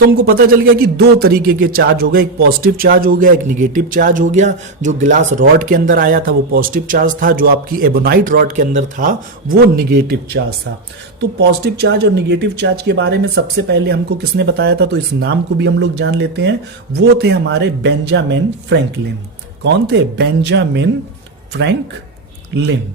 तो हमको पता चल गया कि दो तरीके के चार्ज हो गए, एक पॉजिटिव चार्ज हो गया, एक निगेटिव चार्ज हो गया। जो ग्लास रॉड के अंदर आया था वो पॉजिटिव चार्ज था, जो आपकी एबोनाइट रॉड के अंदर था वो निगेटिव चार्ज था। तो पॉजिटिव चार्ज और निगेटिव चार्ज के बारे में सबसे पहले हमको किसने बताया था, तो इस नाम को भी हम लोग जान लेते हैं। वो थे हमारे बेंजामिन फ्रैंकलिन। कौन थे? Benjamin Franklin.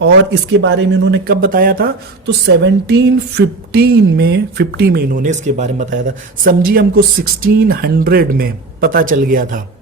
और इसके बारे में उन्होंने कब बताया था, तो 1750 में इन्होंने इसके बारे में बताया था। समझिए हमको 1600 में पता चल गया था,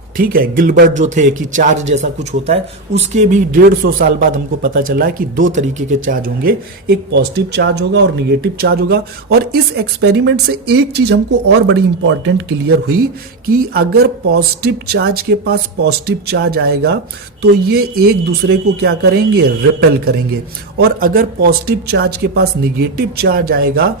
ठीक है। गिलबर्ट जो थे कि चार्ज जैसा कुछ होता है, उसके भी 150 साल बाद हमको पता चला कि दो तरीके के चार्ज होंगे, एक पॉजिटिव चार्ज होगा और निगेटिव चार्ज होगा। और इस एक्सपेरिमेंट से एक चीज हमको और बड़ी इंपॉर्टेंट क्लियर हुई कि अगर पॉजिटिव चार्ज के पास पॉजिटिव चार्ज आएगा तो ये एक दूसरे को क्या करेंगे, रिपेल करेंगे। और अगर पॉजिटिव चार्ज के पास निगेटिव चार्ज आएगा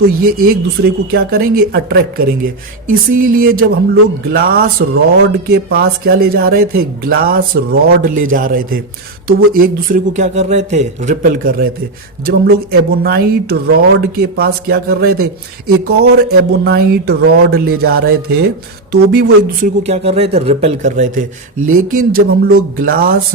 तो ये एक दूसरे को क्या करेंगे, अट्रैक्ट करेंगे। इसीलिए जब हम लोग ग्लास रॉड के पास क्या ले जा रहे थे, ग्लास रॉड ले जा रहे थे, तो वो एक दूसरे को क्या कर रहे थे, रिपेल कर रहे थे। जब हम लोग एबोनाइट रॉड के पास क्या कर रहे थे, एक और एबोनाइट रॉड ले जा रहे थे, तो भी वो एक दूसरे को क्या कर रहे थे, रिपेल कर रहे थे। लेकिन जब हम लोग ग्लास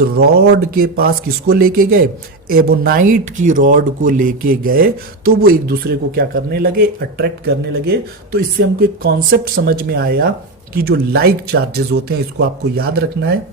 रॉड के पास किसको लेके गए, एबोनाइट की रॉड को लेके गए, तो वो एक दूसरे को क्या करने लगे, अट्रैक्ट करने लगे। तो इससे हमको एक कॉन्सेप्ट समझ में आया कि जो लाइक चार्जेस होते हैं, इसको आपको याद रखना है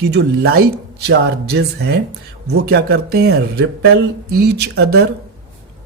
कि जो लाइक चार्जेस हैं वो क्या करते हैं, रिपेल ईच अदर।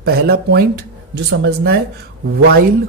पहला पॉइंट जो समझना है, वाइल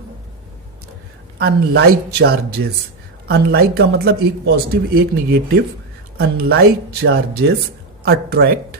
अनलाइक चार्जेस, अनलाइक का मतलब एक पॉजिटिव एक negative, unlike charges attract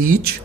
each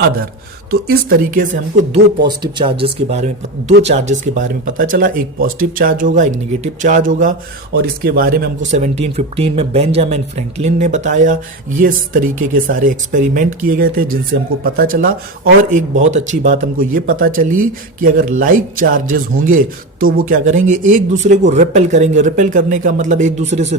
other. तो इस तरीके से हमको दो पॉजिटिव चार्जेस के बारे में, दो चार्जेस के बारे में पता चला, एक पॉजिटिव चार्ज होगा, एक नेगेटिव चार्ज होगा। और इसके बारे में हमको 1715 में बेंजामिन फ्रैंकलिन ने बताया। ये इस तरीके के सारे एक्सपेरिमेंट किए गए थे जिनसे हमको पता चला। और एक बहुत अच्छी बात हमको ये पता चली कि अगर लाइक चार्जेस होंगे तो वो क्या करेंगे, एक दूसरे को रिपेल करेंगे। रिपेल करने का मतलब एक दूसरे से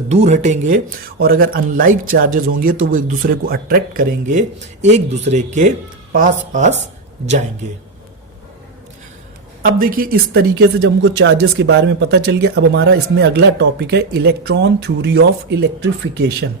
दूर हटेंगे। और अगर अनलाइक चार्जेस होंगे तो वो एक दूसरे को अट्रैक्ट करेंगे, एक दूसरे के पास पास जाएंगे। अब देखिए इस तरीके से जब हमको चार्जेस के बारे में पता चल गया, अब हमारा इसमें अगला टॉपिक है इलेक्ट्रॉन थ्योरी ऑफ इलेक्ट्रिफिकेशन।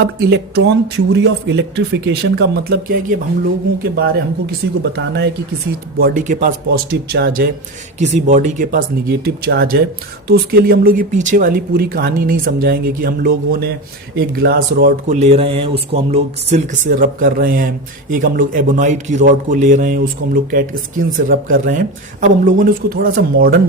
अब इलेक्ट्रॉन थ्योरी ऑफ इलेक्ट्रिफिकेशन का मतलब क्या है कि अब हम लोगों के बारे, हमको किसी को बताना है कि किसी बॉडी के पास पॉजिटिव चार्ज है, किसी बॉडी के पास निगेटिव चार्ज है। तो उसके लिए हम लोग ये पीछे वाली पूरी कहानी नहीं समझाएंगे कि हम लोगों ने एक ग्लास रॉड को ले रहे हैं, उसको हम लोग सिल्क से रब कर रहे हैं, एक हम लोग एबोनाइट की रॉड को ले रहे हैं, उसको हम लोग कैट स्किन से रब कर रहे हैं। अब हम लोगों ने उसको थोड़ा सा मॉडर्न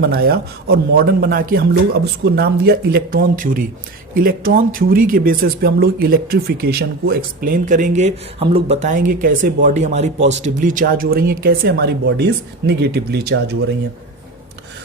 बनाया और मॉडर्न बना के हम लोग अब उसको नाम दिया इलेक्ट्रॉन थ्योरी। इलेक्ट्रॉन थ्योरी के बेसिस पे हम लोग इलेक्ट्रिफिकेशन को एक्सप्लेन करेंगे। हम लोग बताएंगे कैसे बॉडी हमारी पॉजिटिवली चार्ज हो रही है, कैसे हमारी बॉडीज निगेटिवली चार्ज हो रही हैं।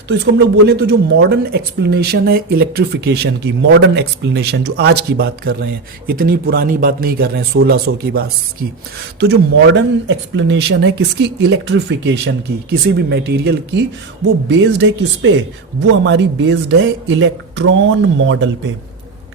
तो इसको हम लोग बोले तो जो मॉडर्न एक्सप्लेनेशन है इलेक्ट्रिफिकेशन की, मॉडर्न एक्सप्लेनेशन जो आज की बात कर रहे हैं, इतनी पुरानी बात नहीं कर रहे हैं 1600 की बात की। तो जो मॉडर्न एक्सप्लेनेशन है किसकी, इलेक्ट्रिफिकेशन की, किसी भी मटेरियल की, वो बेस्ड है किस पे, वो हमारी बेस्ड है इलेक्ट्रॉन मॉडल पे।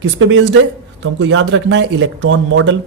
किस पे बेस्ड है, तो हमको याद रखना है इलेक्ट्रॉन मॉडल।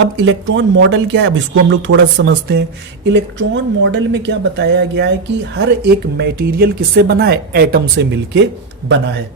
अब इलेक्ट्रॉन मॉडल क्या है, अब इसको हम लोग थोड़ा सा समझते हैं। इलेक्ट्रॉन मॉडल में क्या बताया गया है कि हर एक मटेरियल किससे बना है, एटम से मिलके बना है।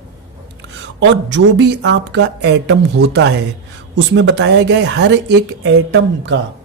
और जो भी आपका एटम होता है उसमें बताया गया है हर एक एटम का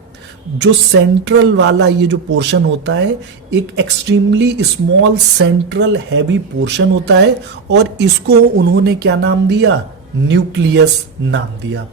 जो सेंट्रल वाला ये जो पोर्शन होता है एक extremely small central heavy portion होता है। और इसको उन्होंने क्या नाम दिया, न्यूक्लियस नाम दिया।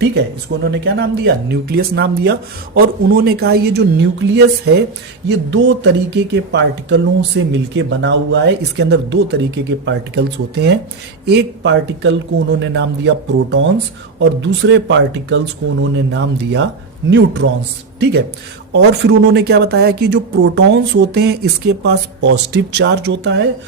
ठीक है, इसको उन्होंने क्या नाम दिया, न्यूक्लियस नाम दिया। और उन्होंने कहा ये जो न्यूक्लियस है ये दो तरीके के पार्टिकलों से मिलके बना हुआ है। इसके अंदर दो तरीके के पार्टिकल्स होते हैं। एक पार्टिकल को उन्होंने नाम दिया प्रोटॉन्स और दूसरे पार्टिकल्स को उन्होंने नाम दिया न्यूट्रॉन्स। ठीक है, और फिर उन्होंने क्या बताया कि जो प्रोटॉन्स होते हैं इसके पास पॉजिटिव चार्ज होता है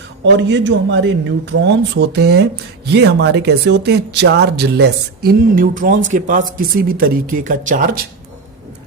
और ये जो हमारे न्यूट्रॉन्स होते हैं ये हमारे कैसे होते हैं, चार्जलेस। इन न्यूट्रॉन्स के पास किसी भी तरीके का चार्ज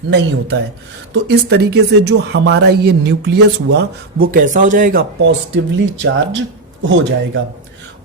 नहीं होता है। तो इस तरीके से जो हमारा ये न्यूक्लियस हुआ वो कैसा हो जाएगा, पॉजिटिवली चार्ज हो जाएगा।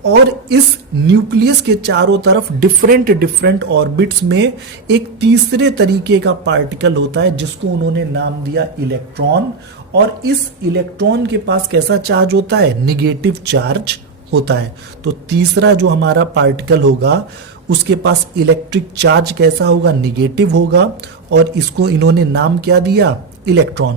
और इस न्यूक्लियस के चारों तरफ डिफरेंट डिफरेंट ऑर्बिट्स में एक तीसरे तरीके का पार्टिकल होता है जिसको उन्होंने नाम दिया इलेक्ट्रॉन। और इस इलेक्ट्रॉन के पास कैसा चार्ज होता है, निगेटिव चार्ज होता है। तो तीसरा जो हमारा पार्टिकल होगा उसके पास इलेक्ट्रिक चार्ज कैसा होगा, निगेटिव होगा, और इसको इन्होंने नाम क्या दिया, इलेक्ट्रॉन।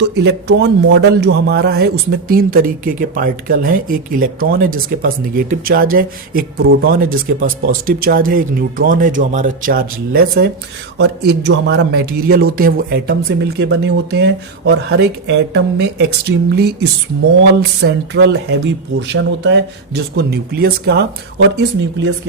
तो इलेक्ट्रॉन मॉडल जो हमारा है उसमें 3 तरीके के पार्टिकल हैं, एक इलेक्ट्रॉन है जिसके पास निगेटिव चार्ज है, एक प्रोटॉन है जिसके पास पॉजिटिव चार्ज है, एक न्यूट्रॉन है जो हमारा चार्ज लेस है, और एक जो हमारा मटेरियल होते हैं वो एटम से मिलके बने होते हैं, और हर एक एटम में extremely small central heavy portion होता है जिसको न्यूक्लियस कहा, और इस न्यूक्लियस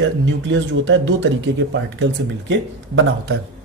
जो होता है 2 तरीके के पार्टिकल से मिलके बना होता है।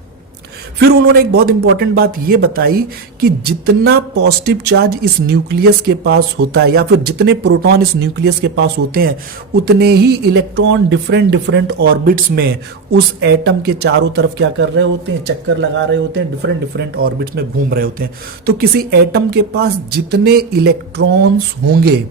फिर उन्होंने एक बहुत इंपॉर्टेंट बात यह बताई कि जितना पॉजिटिव चार्ज इस न्यूक्लियस के पास होता है या फिर जितने प्रोटॉन इस न्यूक्लियस के पास होते हैं उतने ही इलेक्ट्रॉन डिफरेंट ऑर्बिट्स में उस एटम के चारों तरफ क्या कर रहे होते हैं, चक्कर लगा रहे होते हैं, डिफरेंट ऑर्बिट्स में घूम रहे होते हैं। तो किसी एटम के पास जितने इलेक्ट्रॉन्स होंगे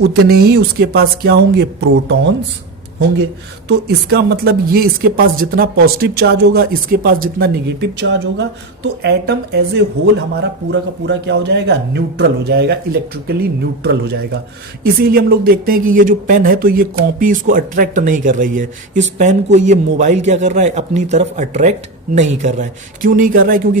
उतने ही उसके पास क्या होंगे, प्रोटॉन्स होंगे। तो इसका मतलब ये इसके पास जितना पॉजिटिव चार्ज होगा, इसके पास जितना नेगेटिव चार्ज होगा, तो एटम एज ए होल हमारा पूरा का पूरा क्या हो जाएगा, न्यूट्रल हो जाएगा, इलेक्ट्रिकली न्यूट्रल हो जाएगा। इसीलिए हम लोग देखते हैं कि ये जो पेन है तो ये कॉपी इसको अट्रैक्ट नहीं कर रही है, इस पेन को ये मोबाइल क्या कर रहा है, अपनी तरफ अट्रैक्ट नहीं कर रहा है। क्यों नहीं कर रहा है, क्योंकि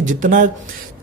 जितना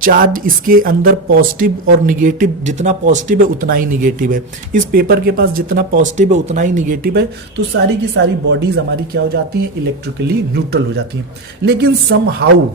चार्ज इसके अंदर पॉजिटिव और निगेटिव, जितना पॉजिटिव है उतना ही निगेटिव है, इस पेपर के पास जितना पॉजिटिव है उतना ही निगेटिव है, तो सारी की सारी बॉडीज हमारी क्या हो जाती हैं, इलेक्ट्रिकली न्यूट्रल हो जाती हैं। लेकिन समहाउ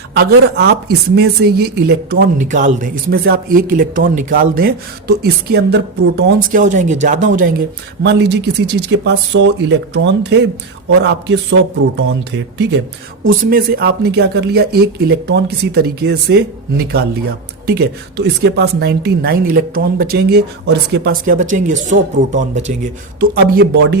अगर आप इसमें से ये इलेक्ट्रॉन निकाल दें, इसमें से आप एक इलेक्ट्रॉन निकाल दें तो इसके अंदर प्रोटॉन्स क्या हो जाएंगे, ज्यादा हो जाएंगे। मान लीजिए किसी चीज के पास 100 इलेक्ट्रॉन थे और आपके 100 प्रोटॉन थे, ठीक है, उसमें से आपने क्या कर लिया, एक इलेक्ट्रॉन किसी तरीके से निकाल लिया, ठीक है, तो इसके पास 99 इलेक्ट्रॉन बचेंगे और इसके पास क्या बचेंगे, 100 प्रोटॉन बचेंगे। तो अब ये बॉडी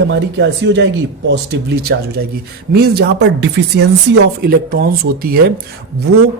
हमारी कैसी हो जाएगी, पॉजिटिवली चार्ज हो जाएगी। मींस जहां पर डिफिशियंसी ऑफ इलेक्ट्रॉन्स होती है वो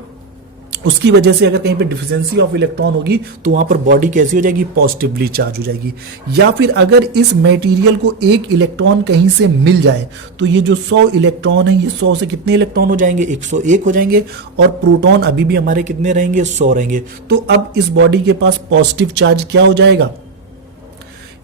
उसकी वजह से अगर कहीं पे डिफिशियंसी ऑफ इलेक्ट्रॉन होगी तो वहां पर बॉडी कैसी हो जाएगी, पॉजिटिवली चार्ज हो जाएगी। या फिर अगर इस मटेरियल को एक इलेक्ट्रॉन कहीं से मिल जाए तो ये जो 100 इलेक्ट्रॉन है, ये 100 से कितने इलेक्ट्रॉन हो जाएंगे, 101 हो जाएंगे, और प्रोटॉन अभी भी हमारे कितने रहेंगे, 100 रहेंगे। तो अब इस बॉडी के पास पॉजिटिव चार्ज क्या हो जाएगा,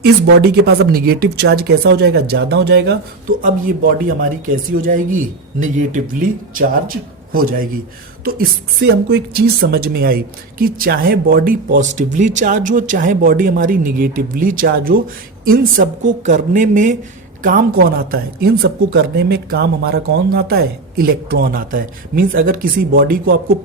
इस बॉडी के पास अब निगेटिव चार्ज कैसा हो जाएगा, ज्यादा हो जाएगा। तो अब ये बॉडी हमारी कैसी हो जाएगी, निगेटिवली चार्ज हो जाएगी। तो इससे हमको एक चीज समझ में आई कि चाहे बॉडी पॉजिटिवली चार्ज हो, चाहे बॉडी हमारी निगेटिवली चार्ज हो, इन सबको करने में काम कौन आता है, इन सबको करने में काम हमारा कौन आता है, इलेक्ट्रॉन आता है। मींस अगर किसी बॉडी को आपको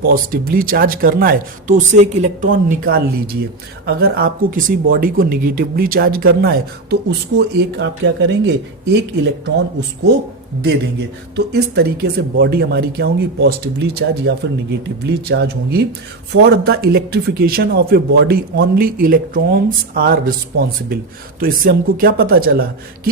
पॉजिटिवली चार्ज करना है तो उससे एक इलेक्ट्रॉन निकाल लीजिए, अगर आपको किसी बॉडी को निगेटिवली चार्ज करना है तो उसको एक आप क्या करेंगे, एक इलेक्ट्रॉन उसको दे देंगे। तो इस तरीके से बॉडी हमारी क्या होंगी, पॉजिटिवली चार्ज या फिर निगेटिवली चार्ज होंगी। For the electrification of a body only electrons are responsible. तो इससे हमको क्या पता चला कि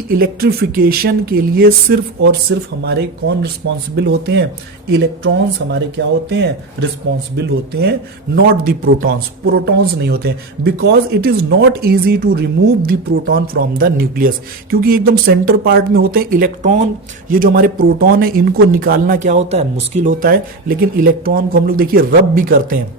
इलेक्ट्रिफिकेशन के लिए सिर्फ और सिर्फ हमारे कौन रिस्पॉन्सिबल होते हैं, इलेक्ट्रॉन्स हमारे क्या होते हैं, रिस्पॉन्सिबल होते हैं, नॉट द प्रोटॉन्स। प्रोटॉन्स नहीं होते हैं, because it is not easy to remove the proton from the nucleus, क्योंकि एकदम सेंटर पार्ट में होते हैं इलेक्ट्रॉन। ये जो हमारे प्रोटॉन है इनको निकालना क्या होता है, मुश्किल होता है। लेकिन इलेक्ट्रॉन को हम लोग देखिए रब भी करते हैं,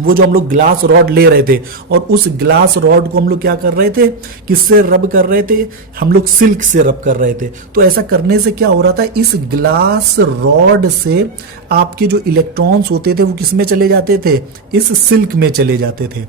वो जो हम लोग ग्लास रॉड ले रहे थे और उस ग्लास रॉड को हम लोग क्या कर रहे थे, किससे रब कर रहे थे, हम लोग सिल्क से रब कर रहे थे। तो ऐसा करने से क्या हो रहा था, इस ग्लास रॉड से आपके जो इलेक्ट्रॉन्स होते थे वो किस में चले जाते थे, इस सिल्क में चले जाते थे।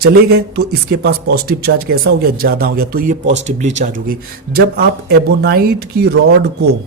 चले गए तो इसके पास पॉजिटिव चार्ज कैसा हो गया, ज्यादा हो गया, तो ये पॉजिटिवली चार्ज हो गई। जब आप एबोनाइट की रॉड को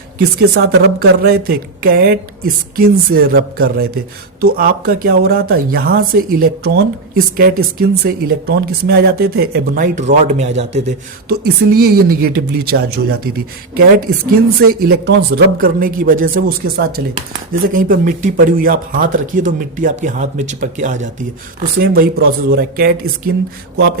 किसके साथ रब कर रहे थे, कैट स्किन से रब कर रहे थे, तो आपका क्या हो रहा था, यहां से इलेक्ट्रॉन, इस कैट स्किन से इलेक्ट्रॉन किस में आ जाते थे, एबोनाइट रॉड में आ जाते थे। तो इसलिए ये निगेटिवली चार्ज हो जाती थी। कैट स्किन से इलेक्ट्रॉन्स रब करने की वजह से वो उसके साथ चले। जैसे कहीं पर मिट्टी पड़ी हुई, आप हाथ रखिए तो मिट्टी आपके हाथ में चिपक के आ जाती है, तो सेम वही प्रोसेस हो रहा है। कैट स्किन को आप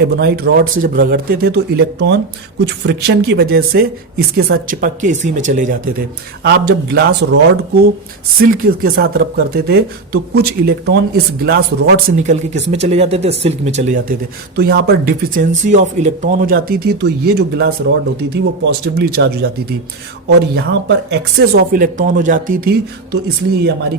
एबोनाइट रॉड से जब रगड़ते थे तो इलेक्ट्रॉन कुछ फ्रिक्शन की वजह से इसके साथ चिपक के इसी में चले जाते थे। आप जब ग्लास रॉड को सिल्क के साथ रब करते थे तो कुछ इलेक्ट्रॉन इस ग्लास रॉड से निकल के किस में चले जाते थे, सिल्क में चले जाते थे। तो यहां पर डिफिशियंसी ऑफ इलेक्ट्रॉन हो जाती थी, तो ये जो ग्लास रॉड होती थी वो पॉजिटिवली चार्ज हो जाती थी, और यहां पर एक्सेस ऑफ इलेक्ट्रॉन हो जाती थी, तो इसलिए ये हमारी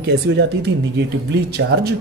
कैसी हो जाती थी, निगेटिवली चार्ज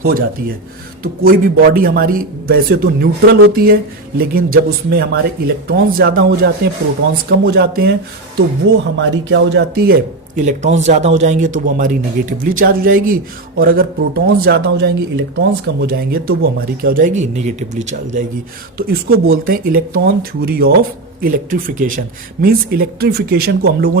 हो जाती है। तो कोई भी बॉडी हमारी वैसे तो न्यूट्रल होती है, लेकिन जब उसमें हमारे इलेक्ट्रॉन्स ज़्यादा हो जाते हैं, प्रोटॉन्स कम हो जाते हैं, तो वो हमारी क्या हो जाती है, इलेक्ट्रॉन्स ज़्यादा हो जाएंगे तो वो हमारी नेगेटिवली चार्ज हो जाएगी, और अगर प्रोटॉन्स ज़्यादा हो जाएंगे, इलेक्ट्रॉन्स कम हो जाएंगे, तो वो हमारी क्या हो जाएगी, नेगेटिवली चार्ज हो जाएगी। तो इसको बोलते हैं electron theory of electrification. Means electrification को हम लोगों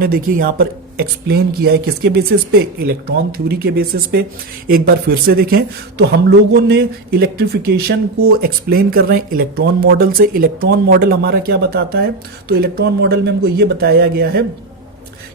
ने देखिए यहाँ पर एक्सप्लेन किया है किसके बेसिस पे, इलेक्ट्रॉन थ्योरी के बेसिस पे। एक बार फिर से देखें तो हम लोगों ने इलेक्ट्रिफिकेशन को एक्सप्लेन कर रहे हैं इलेक्ट्रॉन मॉडल से। इलेक्ट्रॉन मॉडल हमारा क्या बताता है, तो इलेक्ट्रॉन मॉडल में हमको ये बताया गया है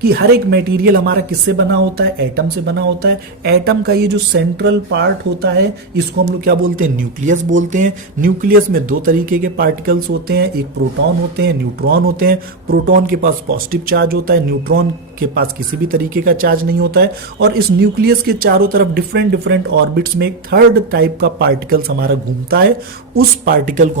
कि हर एक मटेरियल हमारा किससे बना होता है, एटम से बना होता है। एटम का ये जो सेंट्रल पार्ट होता है इसको हम लोग क्या बोलते हैं, न्यूक्लियस बोलते हैं। न्यूक्लियस में दो तरीके के पार्टिकल्स होते हैं, एक प्रोटॉन होते हैं, न्यूट्रॉन होते हैं। प्रोटॉन के पास पॉजिटिव चार्ज होता है, न्यूट्रॉन के पास किसी भी तरीके का चार्ज नहीं होता है। और इस न्यूक्लियस के चारों तरफ डिफरेंट डिफरेंट ऑर्बिट्स में एक थर्ड टाइप का पार्टिकल्स हमारा घूमता है। उस पार्टिकल को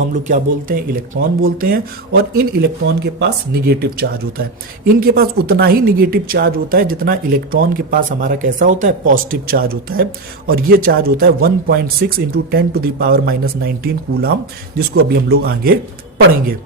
हम लोग क्या बोलते हैं, इलेक्ट्रॉन बोलते हैं। और इन इलेक्ट्रॉन के पास निगेटिव चार्ज होता है। इनके पास उतना ही निगेटिव चार्ज होता है जितना इलेक्ट्रॉन के पास हमारा कैसा होता है, पॉजिटिव चार्ज होता है। और ये चार्ज होता है 1.6 इंटू 10⁻⁻19 कूलम, जिसको अभी हम लोग आगे पढ़ेंगे।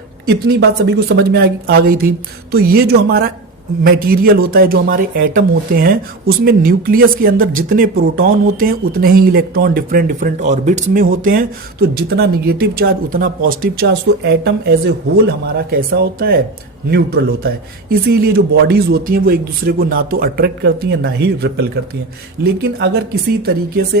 इतनी बात सभी को समझ में आ गई थी। तो ये जो हमारा मटेरियल होता है, जो हमारे एटम होते हैं, उसमें न्यूक्लियस के अंदर जितने प्रोटॉन होते हैं उतने ही इलेक्ट्रॉन डिफरेंट डिफरेंट ऑर्बिट्स में होते हैं। तो जितना निगेटिव चार्ज उतना पॉजिटिव चार्ज। तो एटम एज ए होल हमारा कैसा होता है, न्यूट्रल होता है। इसीलिए जो बॉडीज होती हैं वो एक दूसरे को ना तो अट्रैक्ट करती हैं ना ही रिपेल करती हैं। लेकिन अगर किसी तरीके से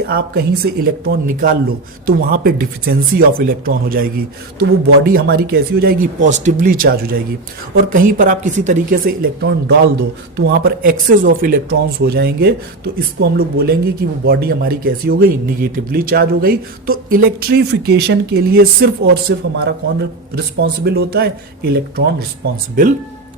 आप कहीं से इलेक्ट्रॉन निकाल लो तो वहां पे डिफिशियंसी ऑफ इलेक्ट्रॉन हो जाएगी, तो वो बॉडी हमारी कैसी हो जाएगी, पॉजिटिवली चार्ज हो जाएगी। और कहीं पर आप किसी तरीके से इलेक्ट्रॉन डाल दो तो वहां पर एक्सेस ऑफ इलेक्ट्रॉन्स हो जाएंगे, तो इसको हम लोग बोलेंगे कि वो बॉडी हमारी कैसी हो गई, निगेटिवली चार्ज हो गई। तो इलेक्ट्रिफिकेशन के लिए सिर्फ और सिर्फ हमारा कौन रिस्पॉन्सिबल होता है, इलेक्ट्रॉन रिस्पॉन्सिबल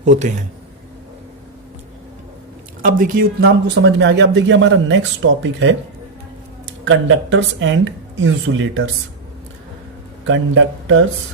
होते हैं। अब देखिए उतना हमको समझ में आ गया। अब देखिए हमारा नेक्स्ट टॉपिक है conductors and insulators. Conductors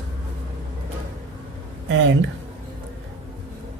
and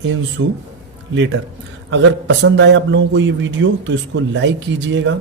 insulator. अगर पसंद आए आप लोगों को ये वीडियो तो इसको लाइक कीजिएगा,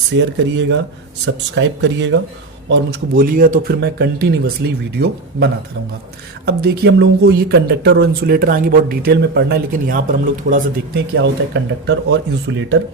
शेयर करिएगा, सब्सक्राइब करिएगा और मुझको बोलिएगा, तो फिर मैं कंटिन्यूअसली वीडियो बनाता रहूँगा। अब देखिए हम लोगों को ये कंडक्टर और इंसुलेटर आगे बहुत डिटेल में पढ़ना है, लेकिन यहाँ पर हम लोग थोड़ा सा देखते हैं क्या होता है कंडक्टर और इंसुलेटर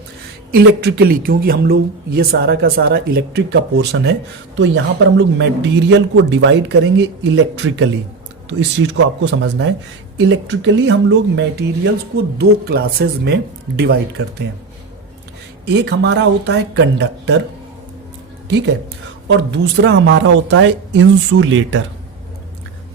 इलेक्ट्रिकली, क्योंकि हम लोग ये सारा का सारा इलेक्ट्रिक का पोर्शन है। तो यहाँ पर हम लोग मटेरियल को डिवाइड करेंगे इलेक्ट्रिकली। तो इस चीज को आपको समझना है। इलेक्ट्रिकली हम लोग मटेरियल्स को दो क्लासेस में डिवाइड करते हैं। एक हमारा होता है कंडक्टर, ठीक है, और दूसरा हमारा होता है इंसुलेटर।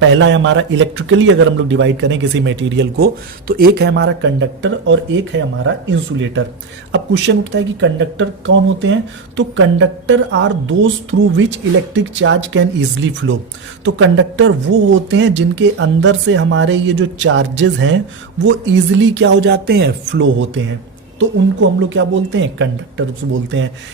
पहला है हमारा इलेक्ट्रिकली, अगर हम लोग डिवाइड करें किसी मटेरियल को, तो एक है हमारा कंडक्टर और एक है हमारा इंसुलेटर। अब क्वेश्चन उठता है कि कंडक्टर कौन होते हैं, तो conductor are those through which electric charge can easily flow. तो कंडक्टर वो होते हैं जिनके अंदर से हमारे ये जो चार्जेस हैं वो इजिली क्या हो जाते हैं, फ्लो होते हैं। तो उनको हम लोग क्या बोलते हैं, कंडक्टर्स बोलते हैं।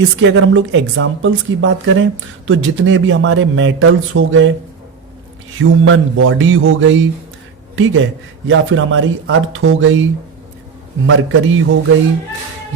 इसके अगर हम लोग एग्जाम्पल्स की बात करें तो जितने भी हमारे मेटल्स हो गए, ह्यूमन बॉडी हो गई, ठीक है, या फिर हमारी अर्थ हो गई, मरकरी हो गई,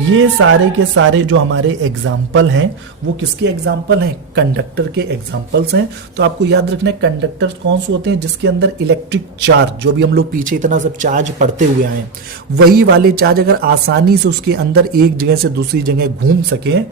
ये सारे के सारे जो हमारे एग्जाम्पल हैं वो किसके एग्जाम्पल हैं, कंडक्टर के एग्जाम्पल्स हैं। तो आपको याद रखना है कंडक्टर्स कौन से होते हैं, जिसके अंदर इलेक्ट्रिक चार्ज, जो भी हम लोग पीछे इतना सब चार्ज पढ़ते हुए आए, वही वाले चार्ज अगर आसानी से उसके अंदर एक जगह से दूसरी जगह घूम सके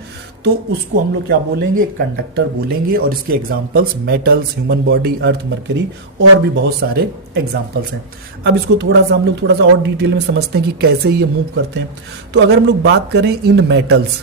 तो उसको हम लोग क्या बोलेंगे, कंडक्टर बोलेंगे। और इसके एग्जाम्पल्स मेटल्स, ह्यूमन बॉडी, अर्थ, मरकरी और भी बहुत सारे एग्जाम्पल्स हैं। अब इसको हम लोग थोड़ा सा और डिटेल में समझते हैं कि कैसे ये मूव करते हैं। तो अगर हम लोग बात करें इन मेटल्स,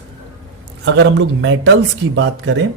अगर हम लोग मेटल्स की बात करें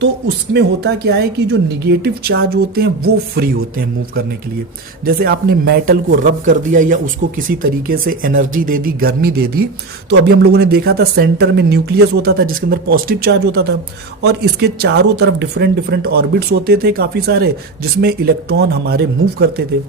तो उसमें होता क्या है कि जो निगेटिव चार्ज होते हैं वो फ्री होते हैं मूव करने के लिए। जैसे आपने मेटल को रब कर दिया या उसको किसी तरीके से एनर्जी दे दी, गर्मी दे दी, तो अभी हम लोगों ने देखा था सेंटर में न्यूक्लियस होता था जिसके अंदर पॉजिटिव चार्ज होता था और इसके चारों तरफ डिफरेंट डिफरेंट ऑर्बिट्स होते थे काफी सारे, जिसमें इलेक्ट्रॉन हमारे मूव करते थे।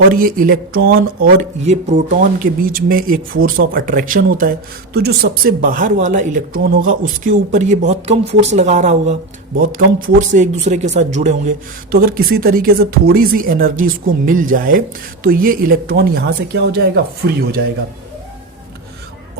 और ये इलेक्ट्रॉन और ये प्रोटॉन के बीच में एक फोर्स ऑफ अट्रैक्शन होता है। तो जो सबसे बाहर वाला इलेक्ट्रॉन होगा उसके ऊपर ये बहुत कम फोर्स लगा रहा होगा, बहुत कम फोर्स से एक दूसरे के साथ जुड़े होंगे। तो अगर किसी तरीके से थोड़ी सी एनर्जी इसको मिल जाए तो ये इलेक्ट्रॉन यहां से क्या हो जाएगा, फ्री हो जाएगा।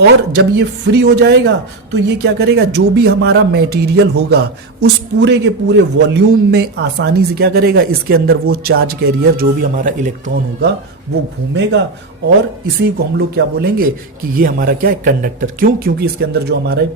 और जब ये फ्री हो जाएगा तो ये क्या करेगा, जो भी हमारा मटेरियल होगा उस पूरे के पूरे वॉल्यूम में आसानी से क्या करेगा, इसके अंदर वो चार्ज कैरियर जो भी हमारा इलेक्ट्रॉन होगा वो घूमेगा, और इसी को हम लोग क्या बोलेंगे कि ये हमारा क्या है, कंडक्टर। क्यों? क्योंकि इसके अंदर जो हमारा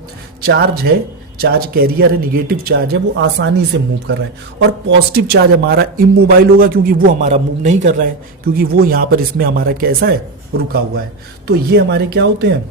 चार्ज है, चार्ज कैरियर है, निगेटिव चार्ज है, वो आसानी से मूव कर रहा है। और पॉजिटिव चार्ज हमारा इमोबाइल होगा क्योंकि वो हमारा मूव नहीं कर रहा है, क्योंकि वो यहाँ पर इसमें हमारा कैसा है, रुका हुआ है। तो ये हमारे क्या होते हैं,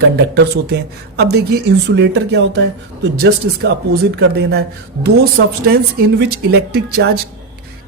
कंडक्टर्स होते हैं। अब देखिए इंसुलेटर क्या होता है, तो जस्ट इसका अपोजिट कर देना है। Those substance in which electric charge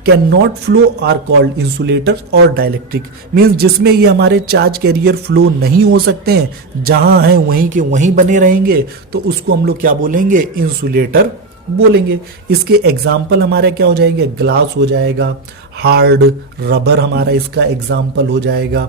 can not flow are called insulator और डाइलेक्ट्रिक। मीन्स जिसमें ये हमारे चार्ज कैरियर फ्लो नहीं हो सकते हैं, जहां है वहीं के वहीं बने रहेंगे, तो उसको हम लोग क्या बोलेंगे, इंसुलेटर बोलेंगे। इसके एग्जाम्पल हमारे क्या हो जाएंगे, ग्लास हो जाएगा, हार्ड रबर हमारा इसका एग्जाम्पल हो जाएगा,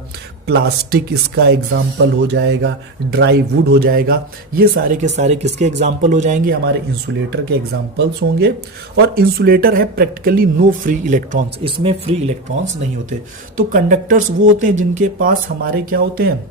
प्लास्टिक इसका एग्जाम्पल हो जाएगा, ड्राई वुड हो जाएगा। ये सारे के सारे किसके एग्जाम्पल हो जाएंगे, हमारे इंसुलेटर के एग्जाम्पल्स होंगे। और इंसुलेटर है प्रैक्टिकली नो फ्री इलेक्ट्रॉन्स, इसमें फ्री इलेक्ट्रॉन्स नहीं होते। तो कंडक्टर्स वो होते हैं जिनके पास हमारे क्या होते हैं,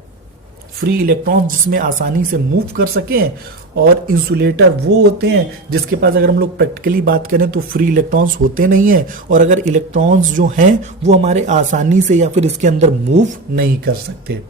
फ्री इलेक्ट्रॉन्स, जिसमें आसानी से मूव कर सकें। और इंसुलेटर वो होते हैं जिसके पास, अगर हम लोग प्रैक्टिकली बात करें तो फ्री इलेक्ट्रॉन्स होते नहीं है, और अगर इलेक्ट्रॉन्स जो हैं वो हमारे आसानी से या फिर इसके अंदर मूव नहीं कर सकते।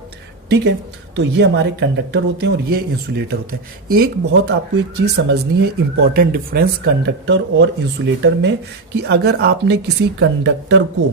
ठीक है, तो ये हमारे कंडक्टर होते हैं और ये इंसुलेटर होते हैं। एक बहुत आपको एक चीज समझनी है, इंपॉर्टेंट डिफरेंस कंडक्टर और इंसुलेटर में, कि अगर आपने किसी कंडक्टर को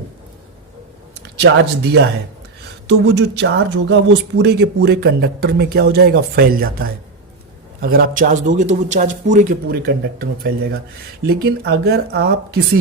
चार्ज दिया है तो वो जो चार्ज होगा वो उस पूरे के पूरे कंडक्टर में क्या हो जाएगा, फैल जाता है। अगर आप चार्ज दोगे तो वो चार्ज पूरे के पूरे कंडक्टर में फैल जाएगा। लेकिन अगर आप किसी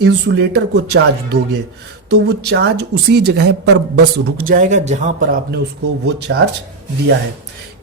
इंसुलेटर को चार्ज दोगे तो वो चार्ज उसी जगह पर बस रुक जाएगा जहां पर आपने उसको वो चार्ज दिया है।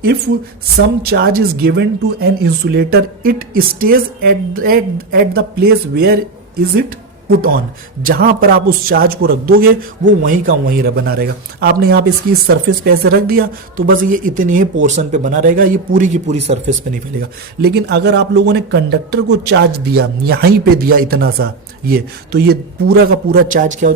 If some charge is given to an insulator, it stays at the place where is it put on. जहां पर आप उस चार्ज को रख दोगे वो वहीं का वहीं बना रहेगा। आपने यहाँ पे इसकी सरफेस पे ऐसे रख दिया तो बस ये इतने ही पोर्शन पे बना रहेगा, ये पूरी की पूरी सरफेस पे नहीं फैलेगा। लेकिन अगर आप लोगों ने कंडक्टर को चार्ज दिया, यहीं पे दिया इतना सा, ये तो ये पूरा का पूरा चार्ज क्या हो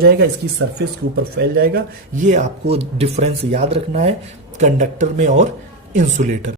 जाएगा, इसकी सरफेस के ऊपर फैल जाएगा। ये आपको डिफरेंस याद रखना है कंडक्टर में और इंसुलेटर।